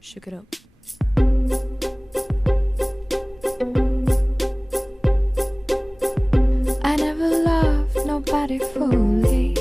shook it up. I never loved nobody fully.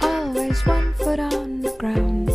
Always one foot on the ground.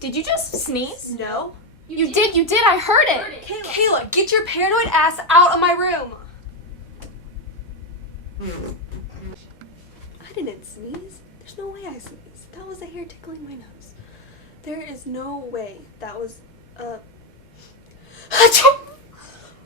Did you just sneeze? No. You did, I heard it. Kayla, get your paranoid ass out of my room. I didn't sneeze. There's no way I sneezed. That was a hair tickling my nose. There is no way that was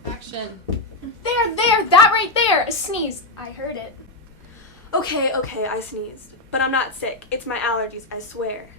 Action. There, that right there, a sneeze. I heard it. Okay, I sneezed. But I'm not sick. It's my allergies, I swear.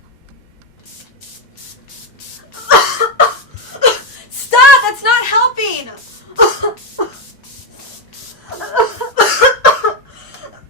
Stop! That's not helping!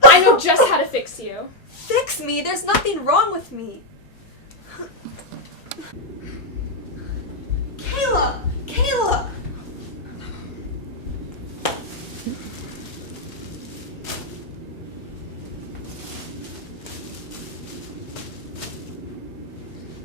I know just how to fix you. Fix me! There's nothing wrong with me. Kayla!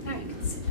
Now you can sit.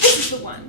This is the one.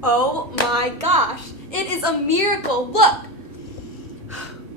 Oh my gosh! It is a miracle! Look!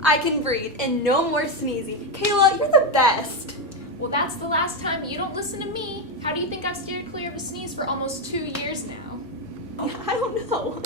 I can breathe and no more sneezing. Kayla, you're the best! Well, that's the last time you don't listen to me. How do you think I've steered clear of a sneeze for almost 2 years now? Yeah, I don't know.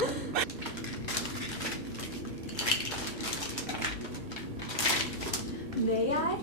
May I?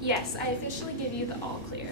Yes, I officially give you the all clear.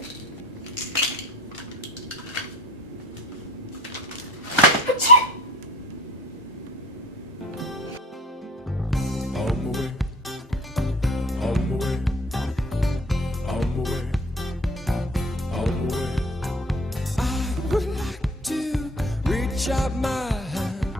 Out my hand,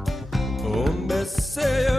oh, Messiah.